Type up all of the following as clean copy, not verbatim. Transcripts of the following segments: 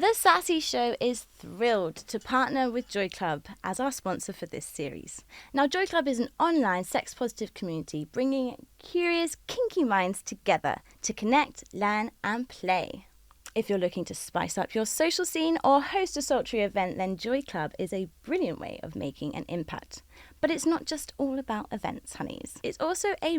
The Sassy Show is thrilled to partner with Joy Club as our sponsor for this series. Now, Joy Club is an online sex-positive community bringing curious, kinky minds together to connect, learn and play. If you're looking to spice up your social scene or host a sultry event, then Joy Club is a brilliant way of making an impact. But it's not just all about events, honeys. It's also a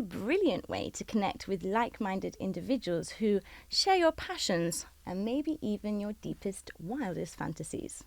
brilliant way to connect with like-minded individuals who share your passions and maybe even your deepest, wildest fantasies.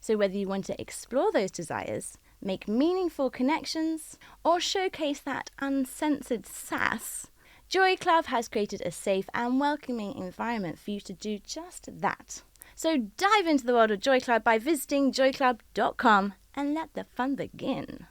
So whether you want to explore those desires, make meaningful connections, or showcase that uncensored sass, Joy Club has created a safe and welcoming environment for you to do just that. So dive into the world of Joy Club by visiting joyclub.com and let the fun begin.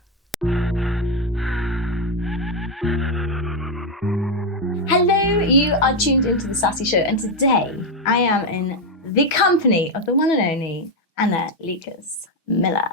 Hello, you are tuned into the Sassy Show, and today I am in the company of the one and only Anna Lekas Miller.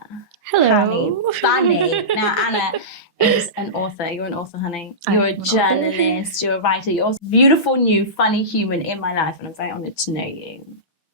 Hello. Funny. Now, Anna is an author. You're an author, honey. You're a journalist. You're a writer. You're a beautiful, new, funny human in my life, and I'm very honoured to know you.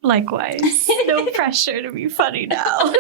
Likewise. No pressure to be funny now.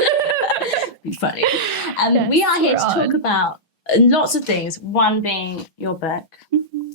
Be funny. Yes, we are here to talk about lots of things. One being your book,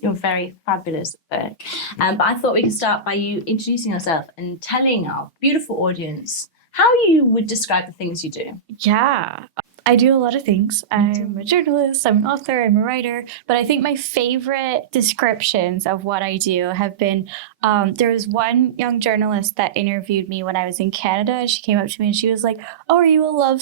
your very fabulous book. But I thought we could start by you introducing yourself and telling our beautiful audience how you would describe the things you do. Yeah. I do a lot of things. I'm a journalist, I'm an author, I'm a writer, but I think my favorite descriptions of what I do have been, there was one young journalist that interviewed me when I was in Canada. She came up to me and she was like, "Oh, are you a love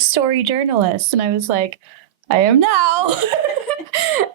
story journalist?" And I was like, "I am now."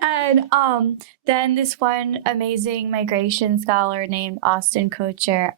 And then this one amazing migration scholar named Austin Kocher,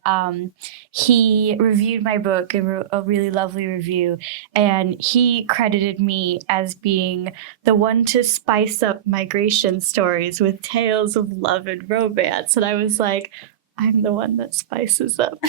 he reviewed my book and wrote a really lovely review. And he credited me as being the one to spice up migration stories with tales of love and romance. And I was like, I'm the one that spices up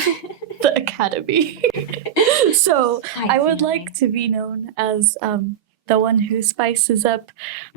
the academy. So I would like to be known as the one who spices up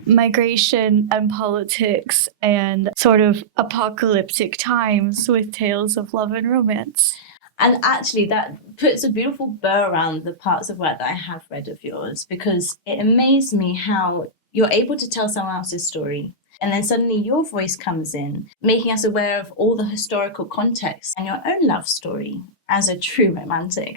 migration and politics and sort of apocalyptic times with tales of love and romance. And actually that puts a beautiful bow around the parts of work that I have read of yours, because it amazed me how you're able to tell someone else's story and then suddenly your voice comes in, making us aware of all the historical context and your own love story as a true romantic,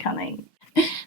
honey.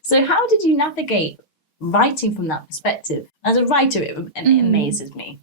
So how did you navigate writing from that perspective? As a writer, it amazes me.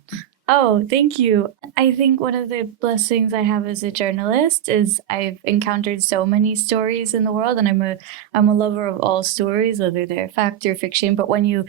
Oh, thank you. I think one of the blessings I have as a journalist is I've encountered so many stories in the world, and I'm a lover of all stories, whether they're fact or fiction. But when you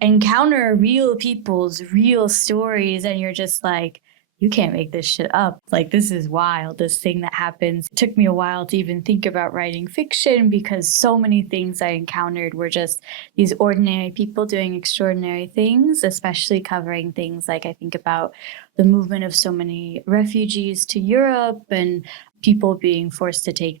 encounter real people's real stories and you're just like, you can't make this shit up. Like, this is wild, this thing that happens. It took me a while to even think about writing fiction because so many things I encountered were just these ordinary people doing extraordinary things, especially covering things like I think about the movement of so many refugees to Europe and people being forced to take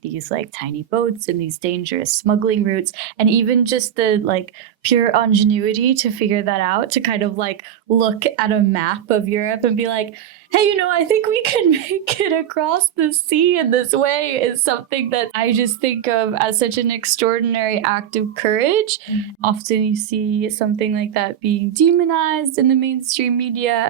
these like tiny boats and these dangerous smuggling routes, and even just the like pure ingenuity to figure that out, to kind of like look at a map of Europe and be like, hey, I think we can make it across the sea in this way, is something that I just think of as such an extraordinary act of courage. Often you see something like that being demonized in the mainstream media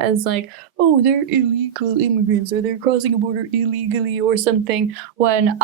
as like, oh, they're illegal immigrants or they're crossing a border illegally or something, when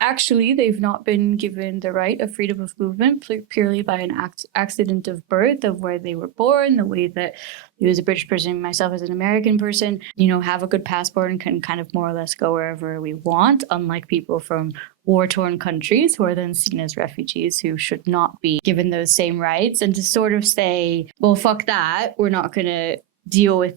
actually they've not been given the right of freedom of movement purely by an accident of birth, of where they were born, the way that you as a British person, myself as an American person, have a good passport and can kind of more or less go wherever we want, unlike people from war-torn countries who are then seen as refugees who should not be given those same rights. And to sort of say, well, fuck that, we're not going to deal with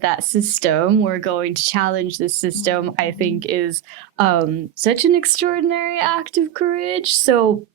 that system, we're going to challenge this system, I think is such an extraordinary act of courage. So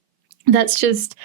that's just,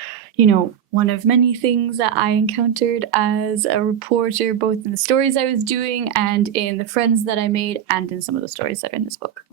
one of many things that I encountered as a reporter, both in the stories I was doing and in the friends that I made and in some of the stories that are in this book.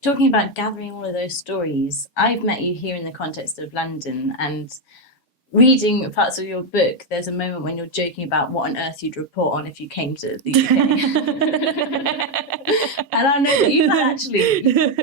Talking about gathering all of those stories, I've met you here in the context of London, and reading parts of your book, there's a moment when you're joking about what on earth you'd report on if you came to the UK. And I know that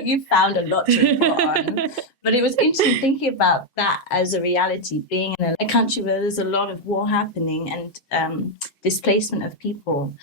you found a lot to report on. But it was interesting thinking about that as a reality, being in a country where there's a lot of war happening and displacement of people.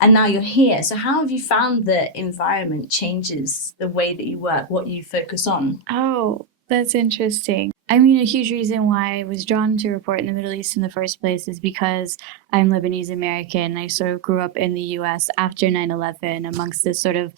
And now you're here. So how have you found the environment changes the way that you work, what you focus on? Oh, that's interesting. I mean, a huge reason why I was drawn to report in the Middle East in the first place is because I'm Lebanese American. I sort of grew up in the US after 9/11 amongst this sort of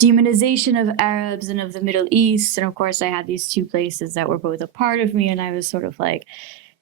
demonization of Arabs and of the Middle East. And of course, I had these two places that were both a part of me. And I was sort of like,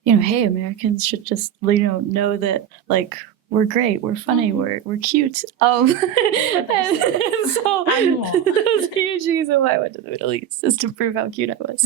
hey, Americans should just, know that, like, we're great, we're funny, we're cute. And so that's a huge reason why I went to the Middle East, is to prove how cute I was.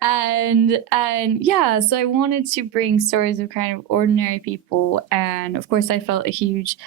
And yeah, so I wanted to bring stories of kind of ordinary people. And of course, I felt a huge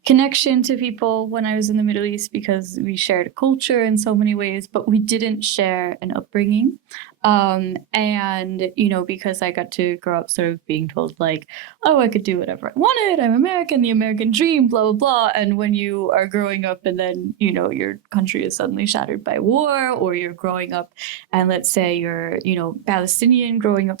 connection to people when I was in the Middle East because we shared a culture in so many ways, but we didn't share an upbringing. And, because I got to grow up sort of being told like, oh, I could do whatever I wanted. I'm American, the American dream, blah, blah, blah. And when you are growing up and then, your country is suddenly shattered by war, or you're growing up and let's say you're, Palestinian growing up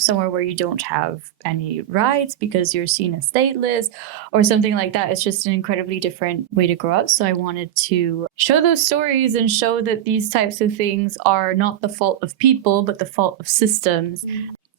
somewhere where you don't have any rights because you're seen as stateless or something like that. It's just an incredibly different way to grow up. So I wanted to show those stories and show that these types of things are not the fault of people, but the fault of systems.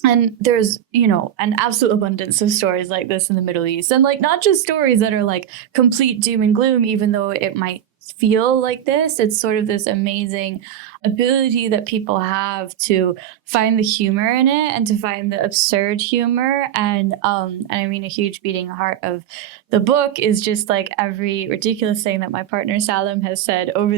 And there's, an absolute abundance of stories like this in the Middle East. And like, not just stories that are like complete doom and gloom, even though it might feel like this. It's sort of this amazing ability that people have to find the humor in it and to find the absurd humor. And I mean, a huge beating heart of the book is just like every ridiculous thing that my partner Salam has said over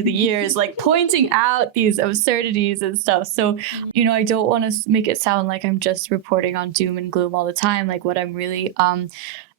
the years, like pointing out these absurdities and stuff. So, I don't want to make it sound like I'm just reporting on doom and gloom all the time. Like what I'm really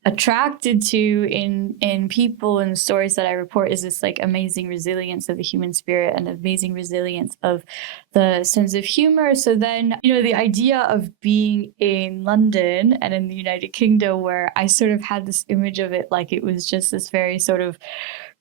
attracted to in people and the stories that I report is this like amazing resilience of the human spirit and amazing resilience of the sense of humor. So then, the idea of being in London and in the United Kingdom, where I sort of had this image of it like it was just this very sort of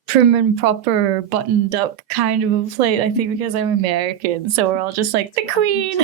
prim and proper, buttoned up kind of a plate. I think because I'm American, so we're all just like the Queen.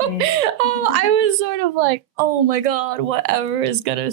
I was sort of like, oh my God, whatever is gonna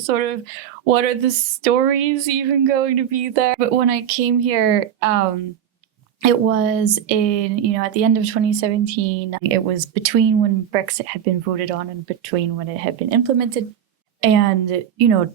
what are the stories even going to be there? But when I came here, it was in, at the end of 2017. It was between when Brexit had been voted on and between when it had been implemented. And,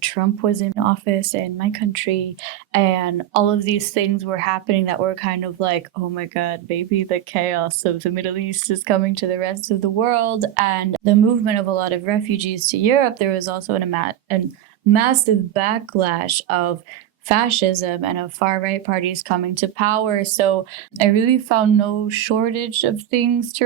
Trump was in office in my country, and all of these things were happening that were kind of like, oh my God, maybe the chaos of the Middle East is coming to the rest of the world. And the movement of a lot of refugees to Europe, there was also a massive backlash of fascism and of far-right parties coming to power. So I really found no shortage of things to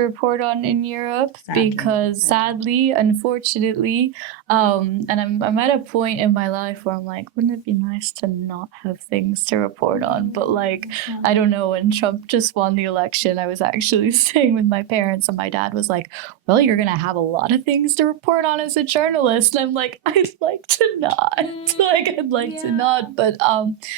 report on in Europe because sadly, unfortunately, and I'm at a point in my life where I'm like, wouldn't it be nice to not have things to report on? But like, I don't know, when Trump just won the election, I was actually staying with my parents and my dad was like, well, you're going to have a lot of things to report on as a journalist. And I'm like, I'd like to not. I'd like to not. But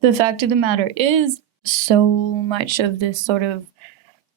the fact of the matter is, so much of this sort of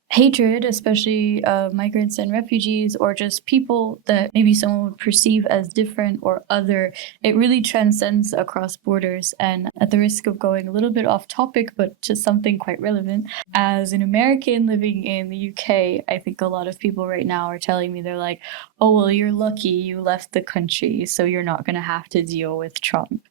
hatred, especially of migrants and refugees, or just people that maybe someone would perceive as different or other, it really transcends across borders. And at the risk of going a little bit off topic, but just something quite relevant, as an American living in the UK, I think a lot of people right now are telling me, they're like, oh, well, you're lucky you left the country, so you're not going to have to deal with Trump.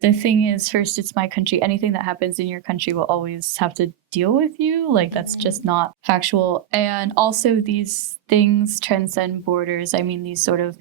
The thing is, first, it's my country. Anything that happens in your country will always have to deal with you. Like, that's just not factual. And also, these things transcend borders. I mean, these sort of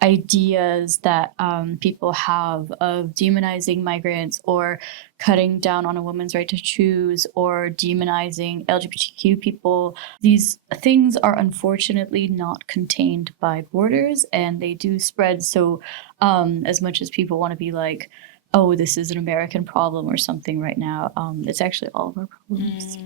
ideas that people have of demonizing migrants or cutting down on a woman's right to choose or demonizing LGBTQ people. These things are unfortunately not contained by borders, and they do spread. So as much as people want to be like, oh, this is an American problem or something right now, it's actually all of our problems.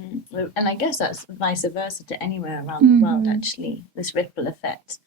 And I guess that's vice versa to anywhere around the world, actually, this ripple effect.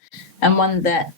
and one that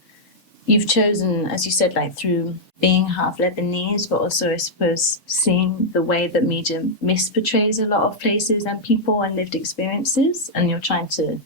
you've chosen, as you said, like through being half Lebanese, but also, I suppose, seeing the way that media misportrays a lot of places and people and lived experiences, and you're trying to,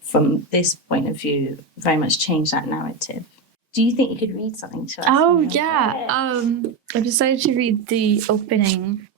from this point of view, very much change that narrative. Do you think you could read something to us? Oh, yeah. I decided to read the opening,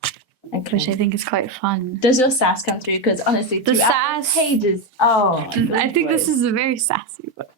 which I think is quite fun. Does your sass come through? Because honestly, the sass pages. I think this is a very sassy book.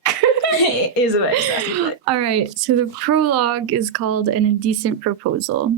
It is a very sassy book. All right. So the prologue is called An Indecent Proposal.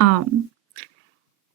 And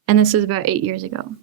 this was about 8 years ago.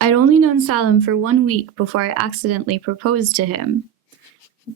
I'd only known Salam for 1 week before I accidentally proposed to him.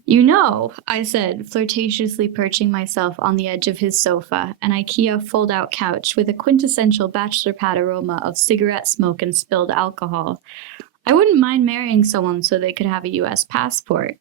You know, I said, flirtatiously perching myself on the edge of his sofa, an IKEA fold-out couch with a quintessential bachelor pad aroma of cigarette smoke and spilled alcohol. I wouldn't mind marrying someone so they could have a U.S. passport.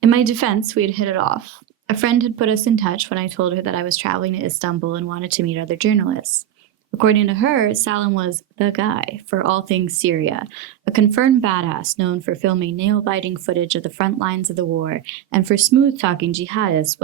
In my defense, we had hit it off. A friend had put us in touch when I told her that I was traveling to Istanbul and wanted to meet other journalists. According to her, Salam was the guy for all things Syria, a confirmed badass known for filming nail-biting footage of the front lines of the war and for smooth-talking jihadists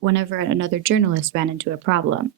whenever another journalist ran into a problem.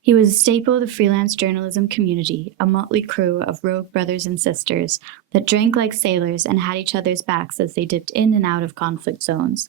He was a staple of the freelance journalism community, a motley crew of rogue brothers and sisters that drank like sailors and had each other's backs as they dipped in and out of conflict zones.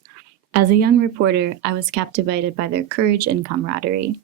As a young reporter, I was captivated by their courage and camaraderie.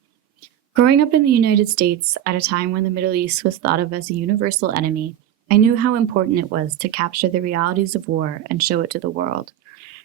Growing up in the United States at a time when the Middle East was thought of as a universal enemy, I knew how important it was to capture the realities of war and show it to the world.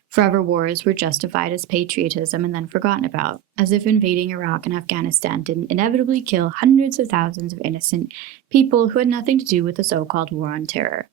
Forever wars were justified as patriotism and then forgotten about, as if invading Iraq and Afghanistan didn't inevitably kill hundreds of thousands of innocent people who had nothing to do with the so-called war on terror.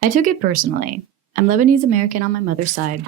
I took it personally. I'm Lebanese American on my mother's side,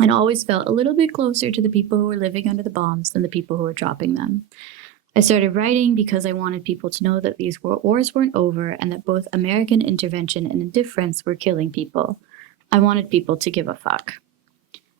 and always felt a little bit closer to the people who were living under the bombs than the people who were dropping them. I started writing because I wanted people to know that these wars weren't over and that both American intervention and indifference were killing people. I wanted people to give a fuck.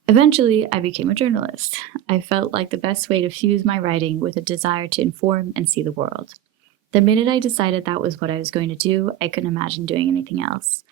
Eventually, I became a journalist. I felt like the best way to fuse my writing with a desire to inform and see the world. The minute I decided that was what I was going to do, I couldn't imagine doing anything else.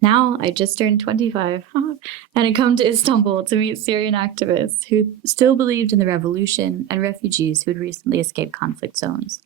Now, I just turned 25 and had come to Istanbul to meet Syrian activists who still believed in the revolution and refugees who had recently escaped conflict zones.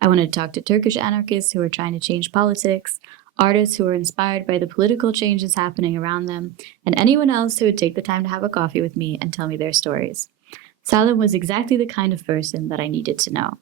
I wanted to talk to Turkish anarchists who were trying to change politics, artists who were inspired by the political changes happening around them, and anyone else who would take the time to have a coffee with me and tell me their stories. Salam was exactly the kind of person that I needed to know.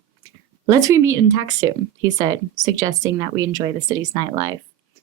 "Let's we meet in Taksim," he said, suggesting that we enjoy the city's nightlife.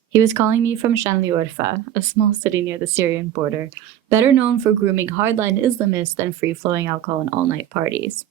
He was calling me from Şanlıurfa, a small city near the Syrian border, better known for grooming hardline Islamists than free-flowing alcohol and all-night parties.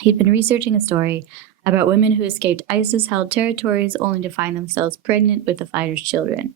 He'd been researching a story about women who escaped ISIS-held territories only to find themselves pregnant with the fighters' children.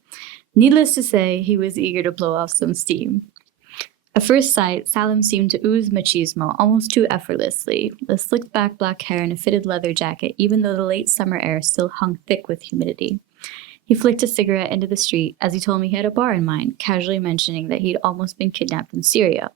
Needless to say, he was eager to blow off some steam. At first sight, Salam seemed to ooze machismo almost too effortlessly, with slicked-back black hair and a fitted leather jacket, even though the late summer air still hung thick with humidity. He flicked a cigarette into the street as he told me he had a bar in mind, casually mentioning that he'd almost been kidnapped in Syria.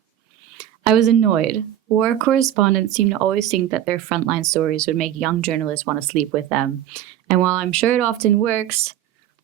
I was annoyed. War correspondents seem to always think that their frontline stories would make young journalists want to sleep with them. And while I'm sure it often works,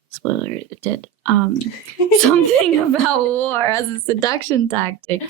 spoiler, it did, something about war as a seduction tactic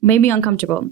made me uncomfortable.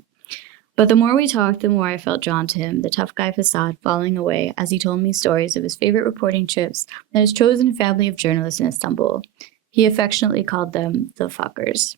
But the more we talked, the more I felt drawn to him, the tough guy facade falling away as he told me stories of his favorite reporting trips and his chosen family of journalists in Istanbul. He affectionately called them the fuckers.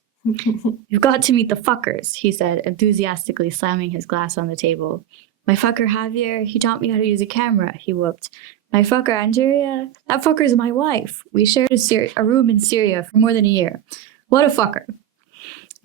"You've got to meet the fuckers," he said, enthusiastically slamming his glass on the table. "My fucker Javier, he taught me how to use a camera," he whooped. "My fucker Andrea, that fucker's my wife. We shared a room in Syria for more than a year. What a fucker."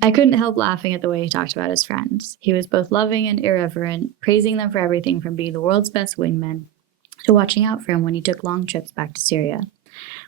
I couldn't help laughing at the way he talked about his friends. He was both loving and irreverent, praising them for everything from being the world's best wingmen to watching out for him when he took long trips back to Syria.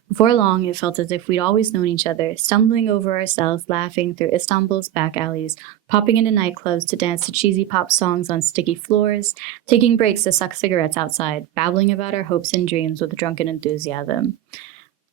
Before long, it felt as if we'd always known each other, stumbling over ourselves, laughing through Istanbul's back alleys, popping into nightclubs to dance to cheesy pop songs on sticky floors, taking breaks to suck cigarettes outside, babbling about our hopes and dreams with drunken enthusiasm.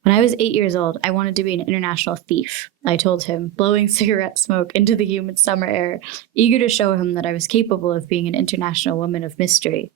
When I was 8 years old, I wanted to be an international thief, I told him, blowing cigarette smoke into the humid summer air, eager to show him that I was capable of being an international woman of mystery.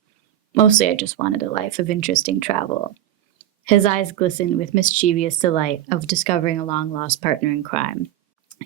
Mostly I just wanted a life of interesting travel. His eyes glistened with mischievous delight of discovering a long-lost partner in crime.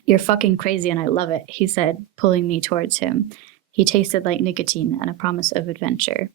"You're fucking crazy and I love it," he said, pulling me towards him. He tasted like nicotine and a promise of adventure.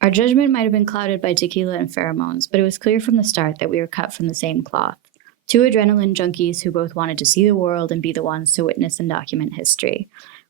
Our judgment might have been clouded by tequila and pheromones, but it was clear from the start that we were cut from the same cloth. Two adrenaline junkies who both wanted to see the world and be the ones to witness and document history.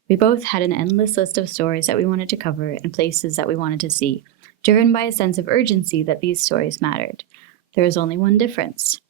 We both had an endless list of stories that we wanted to cover and places that we wanted to see, driven by a sense of urgency that these stories mattered. There was only one difference.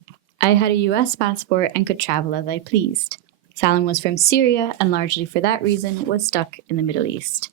I had a US passport and could travel as I pleased. Salam was from Syria and largely for that reason was stuck in the Middle East.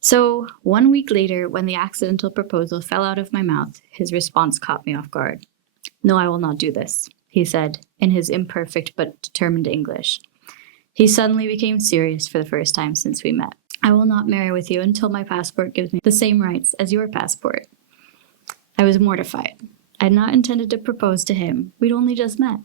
So, 1 week later, when the accidental proposal fell out of my mouth, his response caught me off guard. "No, I will not do this," he said, in his imperfect but determined English. He suddenly became serious for the first time since we met. "I will not marry with you until my passport gives me the same rights as your passport." I was mortified. I had not intended to propose to him. We'd only just met.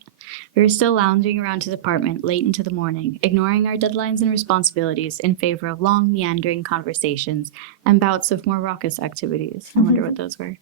We were still lounging around his apartment late into the morning, ignoring our deadlines and responsibilities in favor of long, meandering conversations and bouts of more raucous activities. I wonder what those were.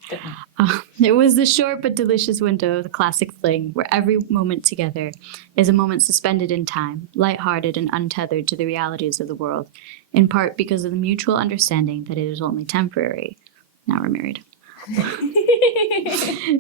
It was the short but delicious window of the classic fling, where every moment together is a moment suspended in time, lighthearted and untethered to the realities of the world, in part because of the mutual understanding that it is only temporary. Now we're married.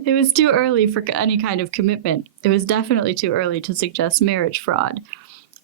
It was too early for any kind of commitment. It was definitely too early to suggest marriage fraud.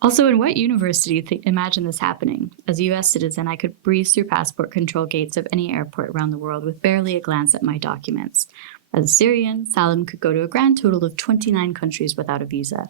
Also, in what universe did you imagine this happening? As a US citizen, I could breeze through passport control gates of any airport around the world with barely a glance at my documents. As a Syrian, Salam could go to a grand total of 29 countries without a visa,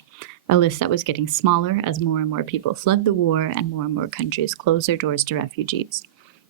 a list that was getting smaller as more and more people fled the war and more countries closed their doors to refugees.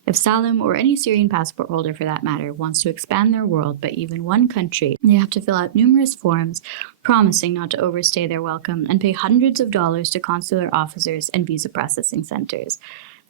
If Salam, or any Syrian passport holder for that matter, wants to expand their world by even one country, they have to fill out numerous forms promising not to overstay their welcome and pay hundreds of dollars to consular officers and visa processing centers.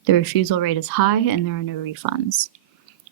The refusal rate is high and there are no refunds.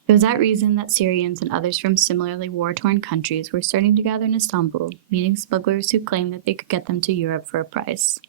It was that reason that Syrians and others from similarly war-torn countries were starting to gather in Istanbul, meeting smugglers who claimed that they could get them to Europe for a price.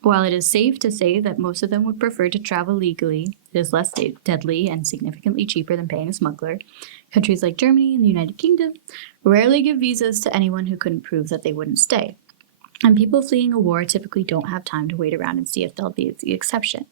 While it is safe to say that most of them would prefer to travel legally, it is less deadly and significantly cheaper than paying a smuggler. Countries like Germany and the United Kingdom rarely give visas to anyone who couldn't prove that they wouldn't stay. And people fleeing a war typically don't have time to wait around and see if they'll be the exception.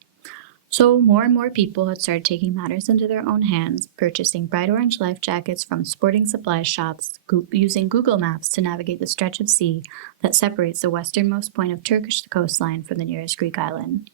So more and more people had started taking matters into their own hands, purchasing bright orange life jackets from sporting supply shops, using Google Maps to navigate the stretch of sea that separates the westernmost point of Turkish coastline from the nearest Greek island.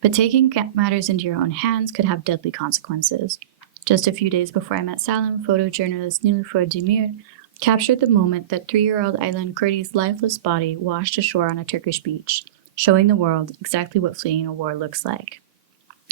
But taking matters into your own hands could have deadly consequences. Just a few days before I met Salam, photojournalist Nilüfer Demir captured the moment that 3-year-old Aylan Kurdi's lifeless body washed ashore on a Turkish beach, showing the world exactly what fleeing a war looks like.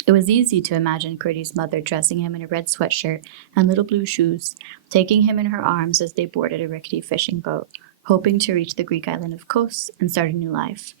It was easy to imagine Kurdi's mother dressing him in a red sweatshirt and little blue shoes, taking him in her arms as they boarded a rickety fishing boat, hoping to reach the Greek island of Kos and start a new life.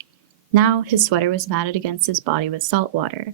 Now his sweater was matted against his body with salt water.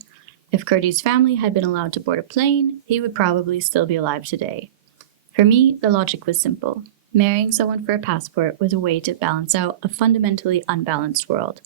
If Kurdi's family had been allowed to board a plane, he would probably still be alive today. For me, the logic was simple. Marrying someone for a passport was a way to balance out a fundamentally unbalanced world.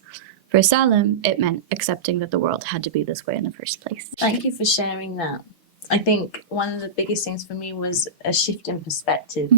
For Salam, it meant accepting that the world had to be this way in the first place. Thank you for sharing that. I think one of the biggest things for me was a shift in perspective.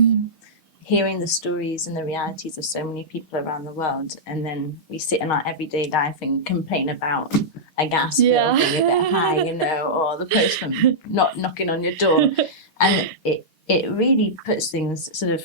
Hearing the stories and the realities of so many people around the world, and then we sit in our everyday life and complain about a gas bill being a bit high, or the postman not knocking on your door. And it really puts things sort of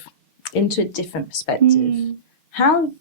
into a different perspective. How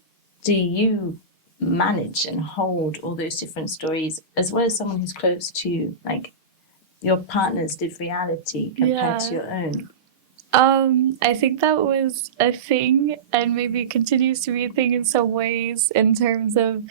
do you manage and hold all those different stories, as well as someone who's close to you, like your partner's lived reality compared to your own? I think that was a thing, and maybe it continues to be a thing in some ways, in terms of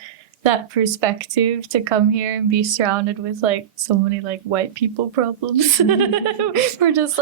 that perspective, to come here and be surrounded with so many white people problems. We're just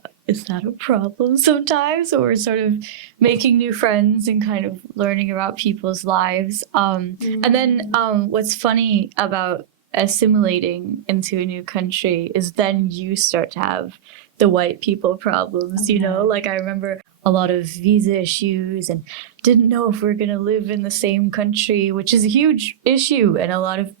is that a problem sometimes? Or sort of making new friends and kind of learning about people's lives. And then what's funny about assimilating into a new country is then you start to have the white people problems, I remember a lot of visa issues and didn't know if we're going to live in the same country, which is a huge issue. And a lot of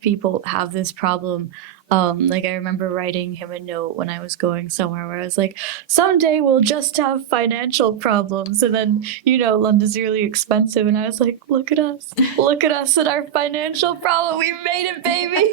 people have this problem Like, I remember writing him a note when I was going somewhere where I was like, someday we'll just have financial problems. And then, London's really expensive. And I was like, look at us and our financial problem. We made it, baby.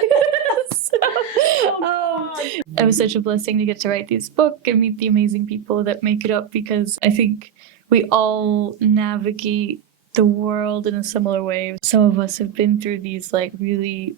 It was such a blessing to get to write this book and meet the amazing people that make it up, because I think we all navigate the world in a similar way. Some of us have been through these like really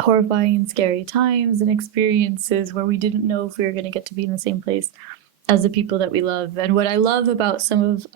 horrifying and scary times and experiences where we didn't know if we were going to get to be in the same place as the people that we love. And what I love about some of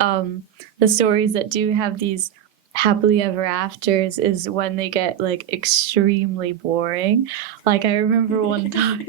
the stories that do have these happily ever afters is when they get like extremely boring. Like, I remember one time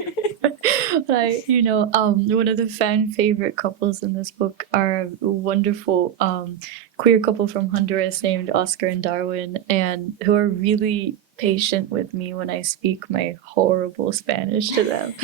one of the fan favorite couples in this book are a wonderful queer couple from Honduras named Oscar and Darwin, and who are really patient with me when I speak my horrible Spanish to them.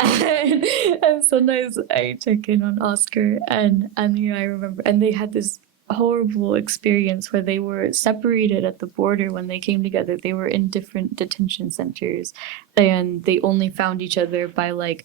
and sometimes I check in on Oscar and I remember, and they had this horrible experience where they were separated at the border when they came together. They were in different detention centers, and they only found each other by like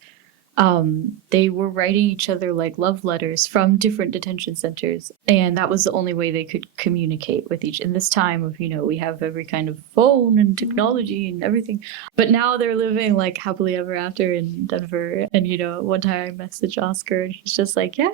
they were writing each other like love letters from different detention centers, and that was the only way they could communicate with each in this time of we have every kind of phone and technology and everything. But now they're living like happily ever after in Denver. And one time I messaged Oscar and he's just like, yeah,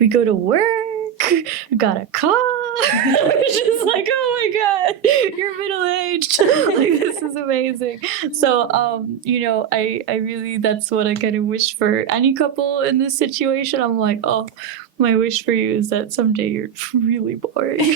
we go to work, we got a car. It's just like, oh my god, you're middle-aged. Like, this is amazing. So I really, that's what I kind of wish for any couple in this situation. I'm like, oh, my wish for you is that someday you're really boring.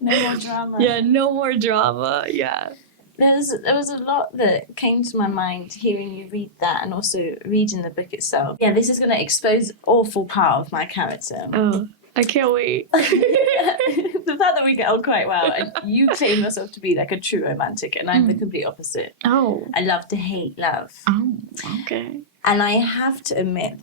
No more drama. Yeah, no more drama. Yeah. There was a lot that came to my mind hearing you read that, and also reading the book itself. Yeah, this is going to expose an awful part of my character. Oh, I can't wait. The fact that we get on quite well, and you claim yourself to be like a true romantic, and I'm the complete opposite. Oh. I love to hate love. Oh, okay. And I have to admit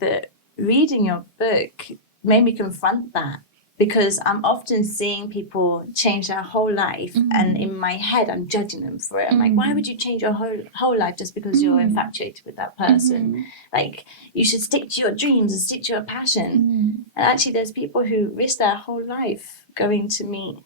that reading your book made me confront that. Because I'm often seeing people change their whole life, and in my head I'm judging them for it. I'm like, why would you change your whole life just because you're infatuated with that person? Like, you should stick to your dreams and stick to your passion. And actually, there's people who risk their whole life going to meet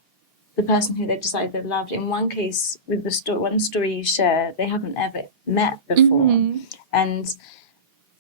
the person who they've decided they've loved. In one case, with the one story you share, they haven't ever met before. And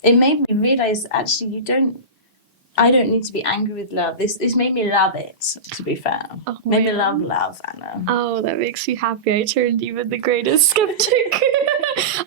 it made me realize, actually, I don't need to be angry with love. This made me love it, to be fair. Oh, made me love, Anna. Oh, that makes me happy. I turned even the greatest skeptic.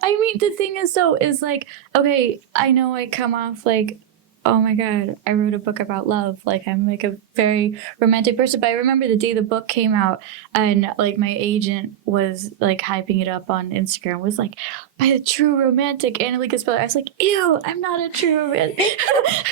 I mean, the thing is, though, is like, okay, I know I come off like, oh my god, I wrote a book about love. Like, I'm like a very romantic person. But I remember the day the book came out, and like my agent was like hyping it up on Instagram, was like, by a true romantic, Anna Lekas Miller. I was like, ew, I'm not a true romantic.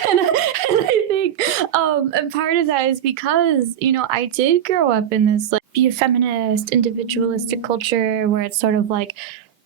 and I think and part of that is because, I did grow up in this like be a feminist, individualistic culture where it's sort of like,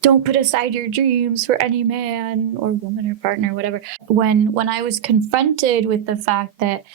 don't put aside your dreams for any man or woman or partner, whatever. When I was confronted with the fact that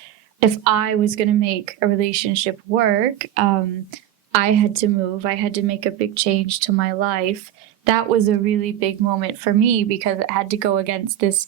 if I was going to make a relationship work, I had to move. I had to make a big change to my life. That was a really big moment for me because it had to go against this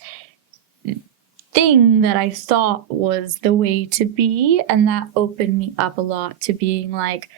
thing that I thought was the way to be. And that opened me up a lot to being like,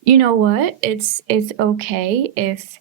you know what? It's okay if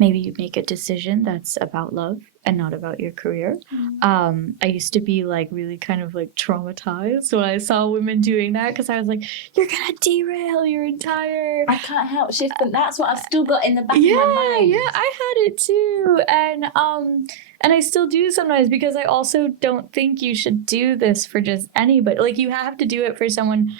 maybe you make a decision that's about love and not about your career. I used to be like really kind of like traumatized when I saw women doing that because I was like, you're gonna derail your entire... I can't help shifting. That's what I've still got in the back of my mind. Yeah, I had it too. And I still do sometimes because I also don't think you should do this for just anybody. Like, you have to do it for someone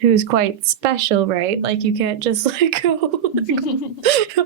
who's quite special, right? Like, you can't just like go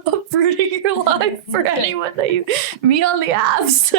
uprooting your life for anyone that you meet on the apps.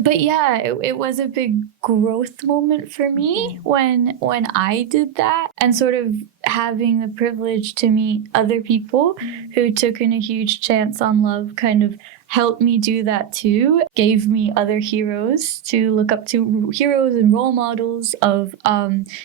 But yeah, it was a big growth moment for me when I did that, and sort of having the privilege to meet other people who took in a huge chance on love kind of helped me do that too. Gave me other heroes to look up to, heroes and role models of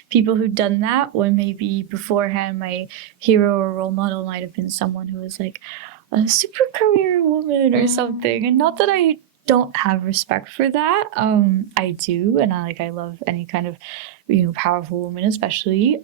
people who'd done that, when maybe beforehand my hero or role model might have been someone who was like, a super career woman or something. And not that I don't have respect for that. I do, and I love any kind of, powerful woman, especially.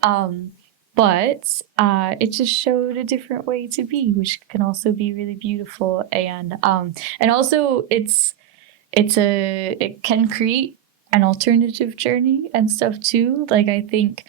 But it just showed a different way to be, which can also be really beautiful. And also it can create an alternative journey and stuff too. Like, I think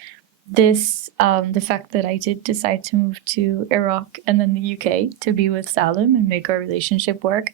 this the fact that I did decide to move to Iraq and then the UK to be with Salam and make our relationship work,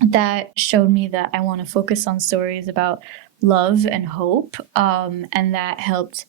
that showed me that I want to focus on stories about love and hope, and that helped.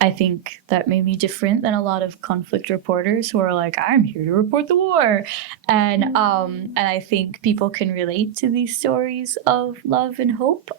I think that made me different than a lot of conflict reporters who are like, I'm here to report the war. And I think people can relate to these stories of love and hope.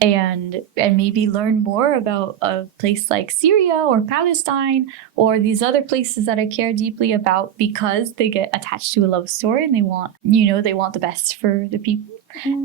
And maybe learn more about a place like Syria or Palestine or these other places that I care deeply about, because they get attached to a love story and they want the best for the people.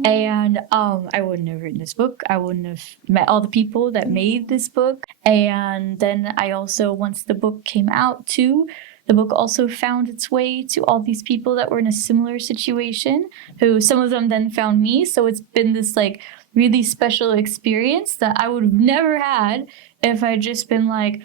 And I wouldn't have written this book. I wouldn't have met all the people that made this book. And then I also, once the book came out too, the book also found its way to all these people that were in a similar situation, who some of them then found me. So it's been this like really special experience that I would have never had if I'd just been like,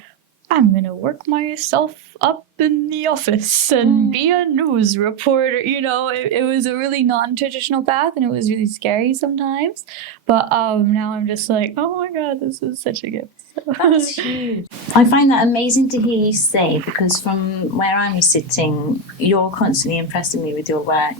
I'm going to work myself up in the office and be a news reporter. It was a really non-traditional path, and it was really scary sometimes. But now I'm just like, oh my God, this is such a gift. That's huge. I find that amazing to hear you say, because from where I'm sitting, you're constantly impressing me with your work.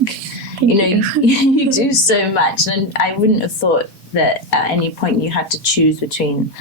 You do so much, and I wouldn't have thought that at any point you had to choose between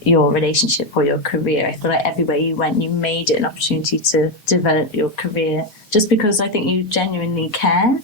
your relationship or your career. I feel like everywhere you went, you made it an opportunity to develop your career, just because I think you genuinely care.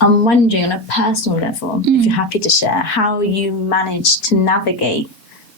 I'm wondering, on a personal level, if you're happy to share, how you managed to navigate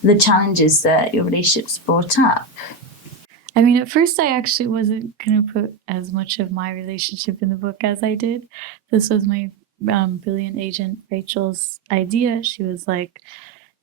the challenges that your relationships brought up. I mean, at first I actually wasn't going to put as much of my relationship in the book as I did. This was my brilliant agent Rachel's idea. She was like,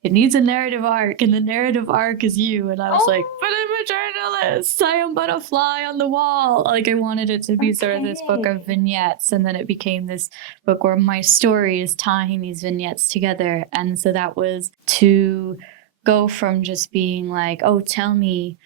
it needs a narrative arc, and the narrative arc is you. And I was like, but I'm a journalist. I am but a fly on the wall. Like, I wanted it to be sort of this book of vignettes, and then it became this book where my story is tying these vignettes together. And so that was to go from just being like, oh, tell me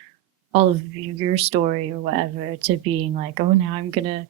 all of your story or whatever, to being like, oh, now I'm gonna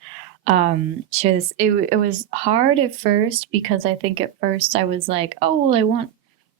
share this. It was hard at first, because I think at first I was like, oh, well, I want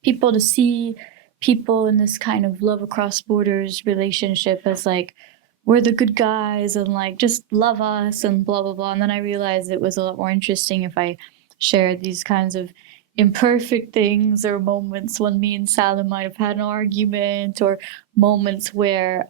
people to see people in this kind of love across borders relationship as like, we're the good guys and like just love us and blah blah blah. And then I realized it was a lot more interesting if I shared these kinds of imperfect things, or moments when me and Salam might have had an argument, or moments where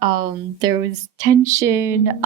there was tension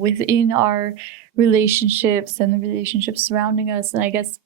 within our relationships and the relationships surrounding us. And I guess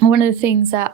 one of the things that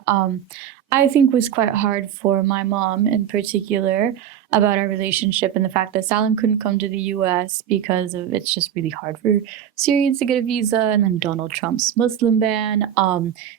I think was quite hard for my mom in particular about our relationship, and the fact that Salam couldn't come to the US because of, it's just really hard for Syrians to get a visa, and then Donald Trump's Muslim ban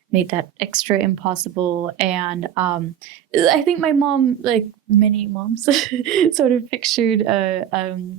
made that extra impossible. And I think my mom, like many moms, sort of pictured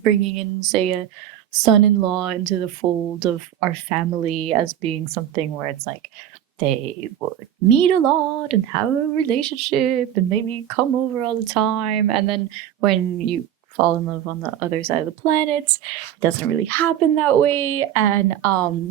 bringing in, say, a son-in-law into the fold of our family as being something where it's like, they would meet a lot and have a relationship and maybe come over all the time. And then when you fall in love on the other side of the planet, it doesn't really happen that way. And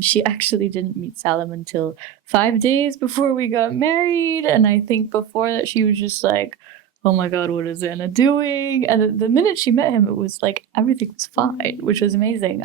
she actually didn't meet Salam until 5 days before we got married. And I think before that, she was just like, oh my God, what is Anna doing? And the minute she met him, it was like everything was fine, which was amazing.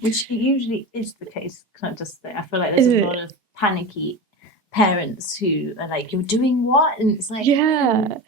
Which usually is the case. Can I just say, I feel like there's a lot of panicky parents who are like, you're doing what? And it's like, like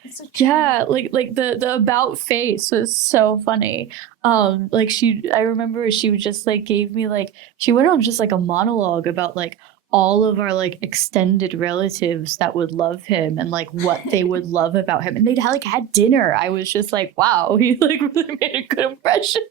the about face was so funny. I remember she would just like gave me like, she went on just like a monologue about like all of our like extended relatives that would love him and like what they would love about him, and they'd had dinner. I was just like, wow, he like really made a good impression.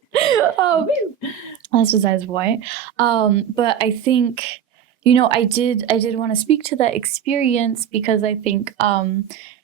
That's besides the point. But I think, I did want to speak to that experience, because I think,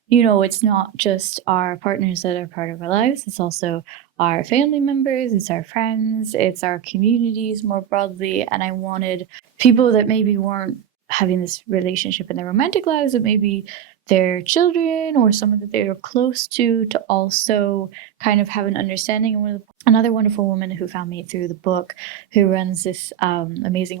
it's not just our partners that are part of our lives. It's also our family members, it's our friends, it's our communities more broadly. And I wanted people that maybe weren't having this relationship in their romantic lives, but maybe their children or someone that they were close to also kind of have an understanding. And another wonderful woman who found me through the book, who runs this amazing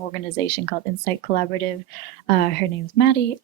organization called Insight Collaborative, her name is Maddie,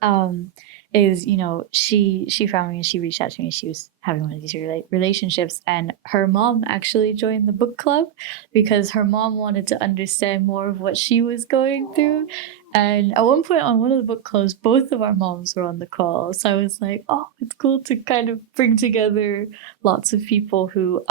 is, you know, she found me and she reached out to me. She was having one of these relationships, and her mom actually joined the book club because her mom wanted to understand more of what she was going through. And at one point on one of the book clubs, both of our moms were on the call. So I was like, oh, it's cool to kind of bring together lots of people who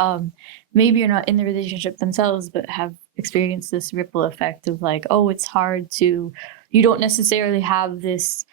maybe are not in the relationship themselves, but have experienced this ripple effect of like, oh, it's hard to, you don't necessarily have this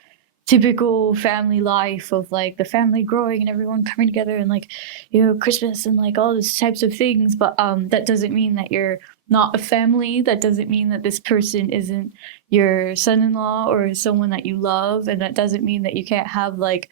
typical family life of like the family growing and everyone coming together and like, you know, Christmas and like all these types of things. But that doesn't mean that you're not a family. That doesn't mean that this person isn't your son-in-law or someone that you love. And that doesn't mean that you can't have like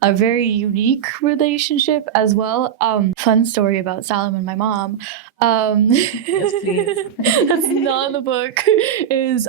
a very unique relationship as well. Fun story about Salam and my mom. Yes, please. That's not in the book. Is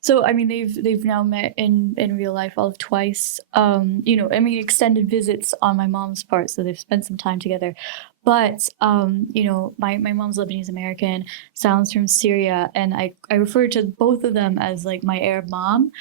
so I mean they've now met in real life all of twice. You know, I mean extended visits on my mom's part, so they've spent some time together. But you know, my mom's Lebanese American, Salam's from Syria, and I refer to both of them as like my Arab mom,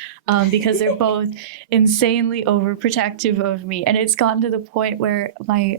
because they're both insanely overprotective of me. And it's gotten to the point where I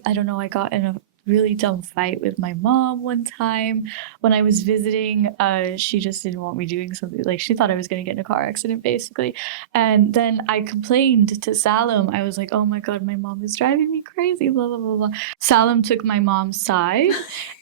got in a really dumb fight with my mom one time when I was visiting. She just didn't want me doing something, like she thought I was going to get in a car accident basically. And then I complained to Salam. I was like, oh my God, my mom is driving me crazy, blah, blah, blah, blah. Salam took my mom's side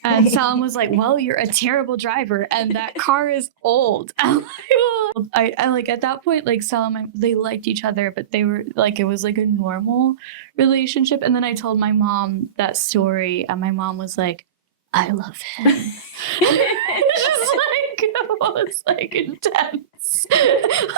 and Salam was like, well, you're a terrible driver and that car is old. I like at that point, like Salam, they liked each other, but they were like, it was like a normal relationship. And then I told my mom that story and my mom was like, I love him. Just like, it was like intense.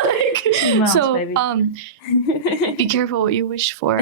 Like, so baby. Be careful what you wish for.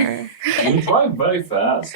You drive very fast.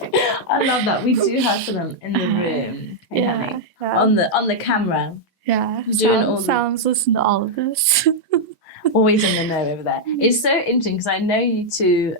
I love that. We do have them in the room. Yeah. On the camera. Yeah. Doing all Salam's listen to all of this. Always in the know over there. It's so interesting because I know you two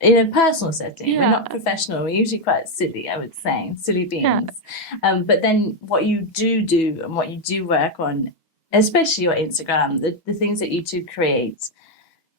in a personal setting. Yeah. We're not professional. We're usually quite silly, I would say. Silly beings. Yeah. But then what you do and what you do work on, especially your Instagram, the things that you two create,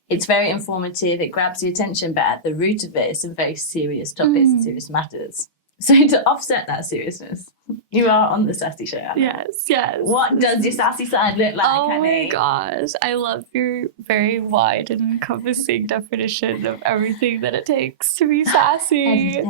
it's very informative. It grabs your attention, but at the root of it is some very serious topics and serious matters. So to offset that seriousness, you are on the Sassy Show. Anna. Yes. What does your sassy side look like, Oh honey? my gosh. I love your very wide and encompassing definition of everything that it takes to be sassy.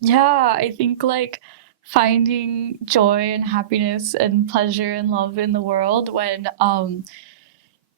Yeah, I think like finding joy and happiness and pleasure and love in the world when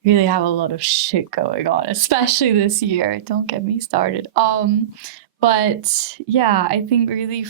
really have a lot of shit going on, especially this year. Don't get me started. But yeah, I think really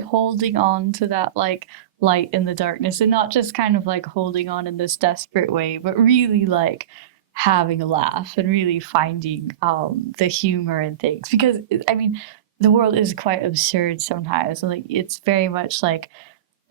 holding on to that like light in the darkness, and not just kind of like holding on in this desperate way, but really like having a laugh and really finding the humor in things. Because I mean, the world is quite absurd sometimes. Like it's very much like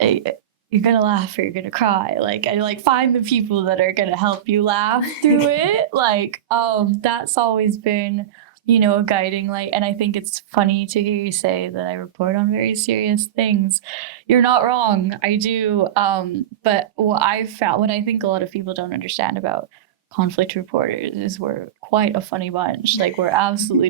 you're gonna laugh or you're gonna cry. Like I like find the people that are gonna help you laugh through it. Like that's always been, you know, a guiding light. And I think it's funny to hear you say that I report on very serious things. You're not wrong. I do. But what I think a lot of people don't understand about conflict reporters is we're quite a funny bunch. Like we're absolutely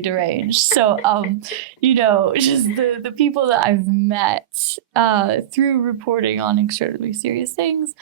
deranged. So, you know, just the people that I've met through reporting on extremely serious things,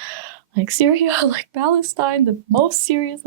like Syria, like Palestine, the most serious,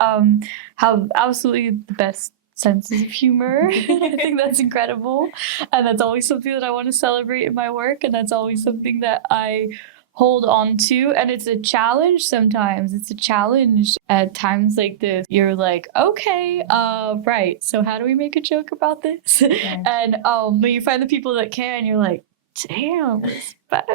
have absolutely the best senses of humor. I think that's incredible. And that's always something that I want to celebrate in my work. And that's always something that I hold on to. And it's a challenge sometimes. It's a challenge at times like this. You're like, okay, right. So how do we make a joke about this? Okay. And but you find the people that can, you're like, damn, respect.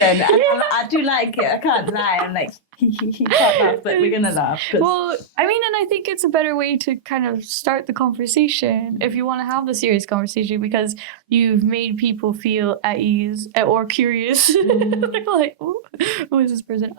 I do like it. I can't lie. I'm like, You can't laugh, but we're gonna laugh. Well, I mean, and I think it's a better way to kind of start the conversation if you want to have the serious conversation, because you've made people feel at ease or curious. They're like, who is this person?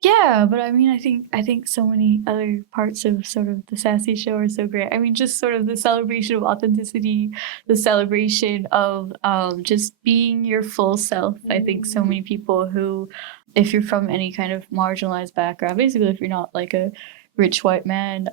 Yeah, but I mean, I think so many other parts of sort of the Sassy Show are so great. I mean, just sort of the celebration of authenticity, the celebration of just being your full self. I think so many people who, if you're from any kind of marginalized background, basically if you're not like a rich white man,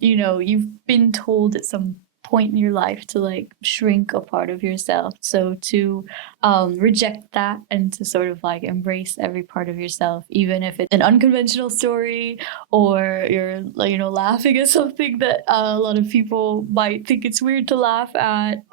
you know, you've been told at some point in your life to like shrink a part of yourself. So to reject that and to sort of like embrace every part of yourself, even if it's an unconventional story or you're like, you know, laughing at something that a lot of people might think it's weird to laugh at.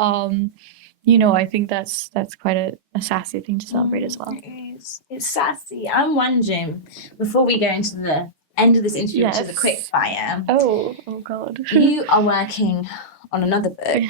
You know, I think that's quite a sassy thing to celebrate as well. It is. It's sassy. I'm wondering, before we go into the end of this interview, which is a quick fire. Oh God. You are working on another book,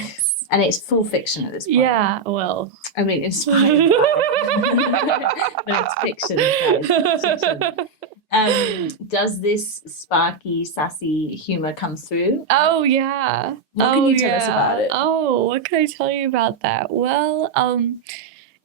and it's full fiction at this point. Yeah, well. I mean, inspired by but it's fiction, guys. It's fiction. Does this sparky, sassy humor come through? Oh yeah. What can you tell us about it? Oh, what can I tell you about that? Well,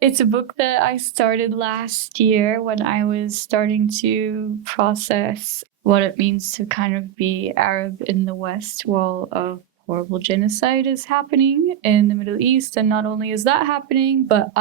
it's a book that I started last year when I was starting to process what it means to kind of be Arab in the West while a horrible genocide is happening in the Middle East. And not only is that happening, but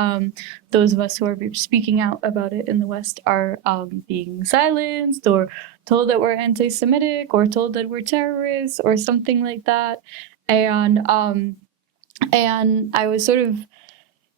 those of us who are speaking out about it in the West are being silenced or told that we're anti-Semitic or told that we're terrorists or something like that. And I was sort of,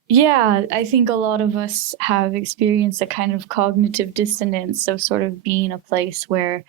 yeah, I think a lot of us have experienced a kind of cognitive dissonance of sort of being a place where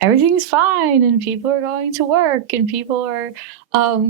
everything's fine and people are going to work and people are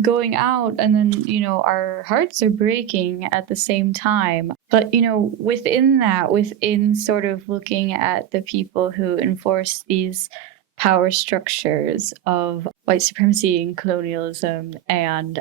going out, and then, you know, our hearts are breaking at the same time. But, you know, within that, within sort of looking at the people who enforce these power structures of white supremacy and colonialism and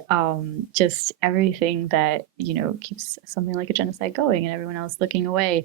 just everything that, you know, keeps something like a genocide going and everyone else looking away,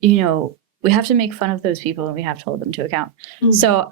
you know, we have to make fun of those people and we have to hold them to account. So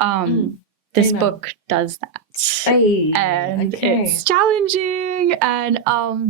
this book does that. Hey, and it's challenging, and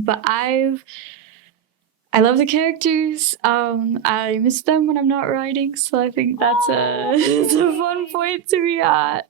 but I love the characters. I miss them when I'm not writing, so I think that's it's a fun point to be at.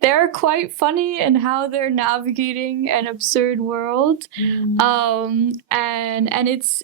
They're quite funny in how they're navigating an absurd world, and it's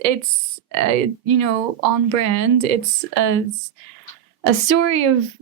you know, on brand. It's a story of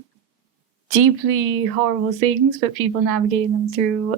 deeply horrible things, but people navigating them through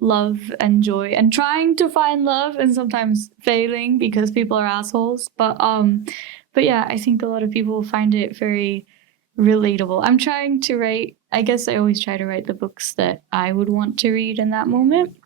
love and joy and trying to find love and sometimes failing because people are assholes. But yeah, I think a lot of people find it very relatable. I'm trying to write, I guess I always try to write the books that I would want to read in that moment.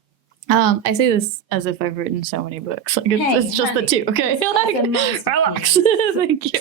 I say this as if I've written so many books. Like it's just the two, okay? Like, relax. Thank you.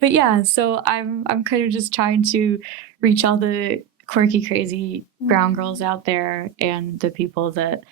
But yeah, so I'm kind of just trying to reach all the quirky, crazy brown girls out there and the people that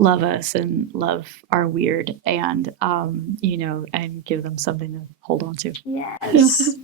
love us and love our weird, and you know, and give them something to hold on to. Yes.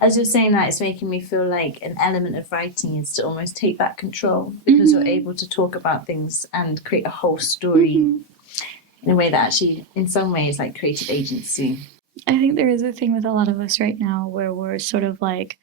As you're saying that, it's making me feel like an element of writing is to almost take back control, because you're able to talk about things and create a whole story in a way that actually, in some ways, like creative agency. I think there is a thing with a lot of us right now where we're sort of like,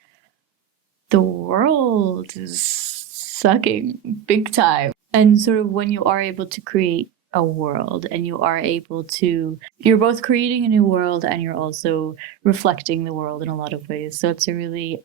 the world is sucking big time. And sort of when you are able to create a world and you are able to, you're both creating a new world and you're also reflecting the world in a lot of ways. So it's a really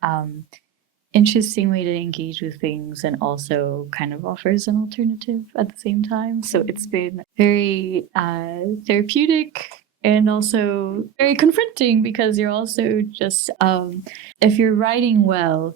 interesting way to engage with things, and also kind of offers an alternative at the same time. So it's been very therapeutic and also very confronting, because you're also just, if you're writing well,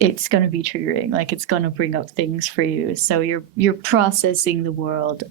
it's going to be triggering, like it's going to bring up things for you. So you're processing the world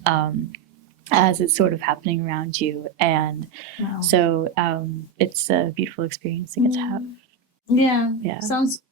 as it's sort of happening around you. And so it's a beautiful experience to get to have. Yeah. Sounds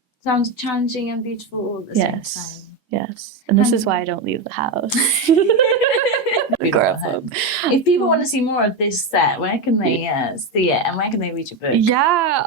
challenging and beautiful all at the same time. Yes. And this is why I don't leave the house. If people want to see more of this set, where can they see it, and where can they read your book? Yeah,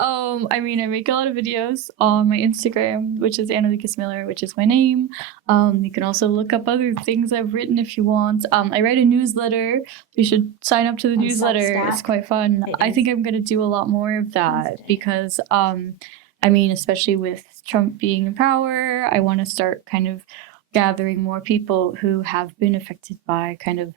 I mean, I make a lot of videos on my Instagram, which is Anna Lekas Miller, which is my name. You can also look up other things I've written if you want. I write a newsletter. You should sign up to the newsletter. Substack. It's quite fun. I think I'm going to do a lot more of that because, I mean, especially with Trump being in power, I want to start kind of gathering more people who have been affected by kind of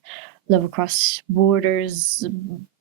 love across borders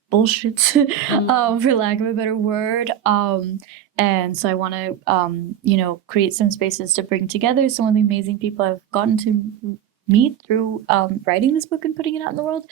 bullshit, for lack of a better word. And so I want to, create some spaces to bring together some of the amazing people I've gotten to meet through writing this book and putting it out in the world.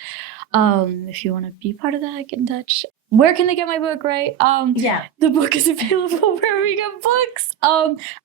If you want to be part of that, get in touch. Where can they get my book, right? The book is available wherever you get books.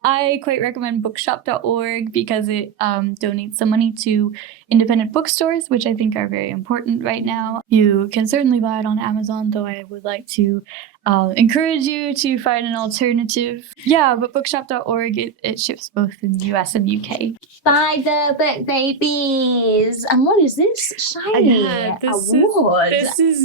I quite recommend bookshop.org because it donates some money to independent bookstores, which I think are very important right now. You can certainly buy it on Amazon, though I would like to encourage you to find an alternative. Yeah, but bookshop.org, it ships both in the US and UK. Buy the book, babies! And what is this shiny award? This is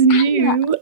new.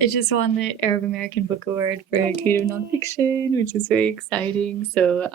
It just won the Arab American Book Award for creative nonfiction, which is very exciting. So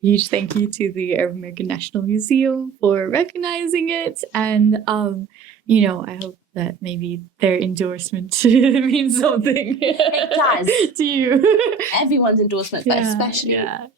huge thank you to the Arab American National Museum for recognizing it. And, I hope that maybe their endorsement means something. It does. To you. Everyone's endorsement, but especially them.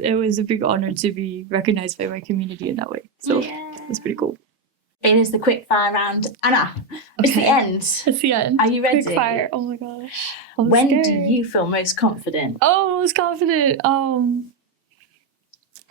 It was a big honor to be recognized by my community in that way. So it was pretty cool. It is the quick fire round. Anna, it's the end. It's the end. Are you ready? Quick fire. Oh my gosh. When do you feel most confident? Most confident.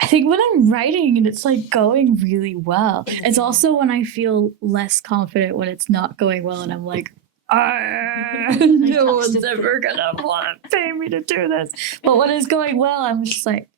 I think when I'm writing and it's like going really well. It's also when I feel less confident when it's not going well and I'm like, no one's ever gonna want to pay me to do this. But when it's going well, I'm just like,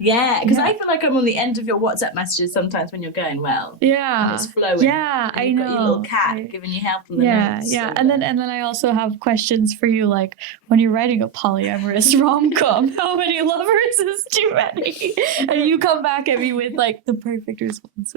yeah, because I feel like I'm on the end of your WhatsApp messages sometimes when you're going well. Yeah, and it's flowing. Yeah, and you've got your little cat giving you help on the notes. Yeah. And then I also have questions for you, like when you're writing a polyamorous rom-com, how many lovers is too many? And you come back at me with like the perfect response.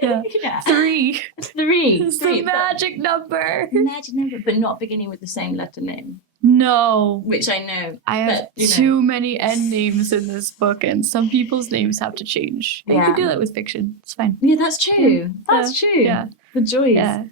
Yeah. Three. It's the magic number. Magic number, but not beginning with the same letter name. No. Which I know. I have too many end names in this book, and some people's names have to change. You can do that with fiction. It's fine. Yeah, that's true. That's true. Yeah. The joys. Yeah.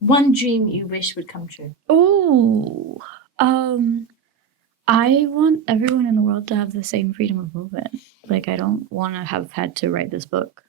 One dream you wish would come true. Oh. I want everyone in the world to have the same freedom of movement. Like, I don't want to have had to write this book.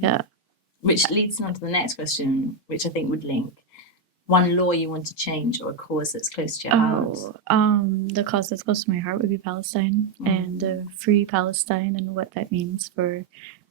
Yeah. Which leads on to the next question, which I think would link. One law you want to change or a cause that's close to your heart? The cause that's close to my heart would be Palestine and free Palestine and what that means for,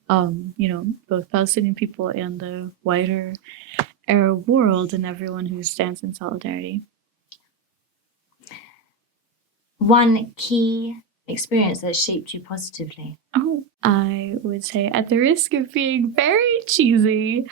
both Palestinian people and the wider Arab world and everyone who stands in solidarity. One key experience that shaped you positively? I would say, at the risk of being very cheesy,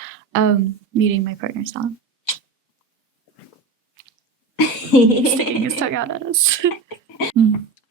meeting my partner, Salam. Sticking his tongue out at us.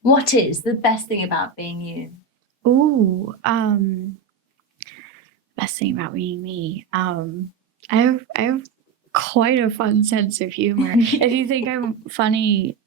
What is the best thing about being you? Best thing about being me. I have quite a fun sense of humor. If you think I'm funny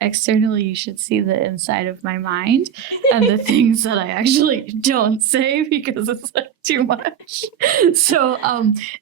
externally, you should see the inside of my mind and the things that I actually don't say because it's like too much. So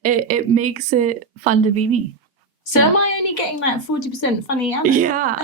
it makes it fun to be me. So am I only getting like 40% funny? Yeah.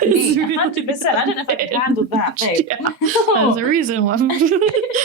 100%. I don't know if I can handle that, babe. Yeah. There's a reason why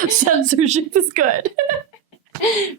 censorship is good.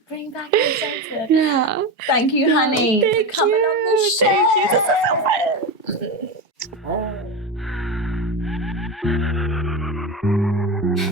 Bring back the censor. Yeah. Thank you, honey, for coming on the show. Thank you. This is so fun.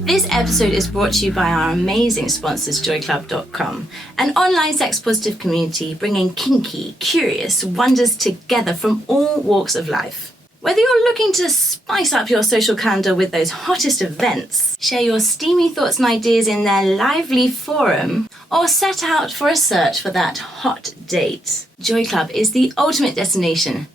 This episode is brought to you by our amazing sponsors, joyclub.com, an online sex-positive community bringing kinky, curious wonders together from all walks of life. Whether you're looking to spice up your social calendar with those hottest events, share your steamy thoughts and ideas in their lively forum, or set out for a search for that hot date, Joy Club is the ultimate destination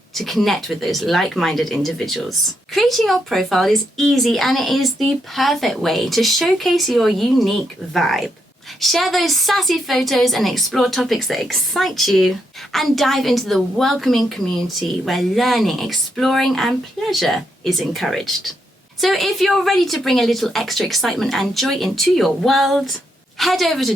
to connect with those like-minded individuals. Creating your profile is easy and it is the perfect way to showcase your unique vibe. Share those sassy photos and explore topics that excite you. And dive into the welcoming community where learning, exploring, and pleasure is encouraged. So if you're ready to bring a little extra excitement and joy into your world, head over to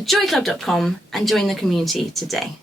joyclub.com and join the community today.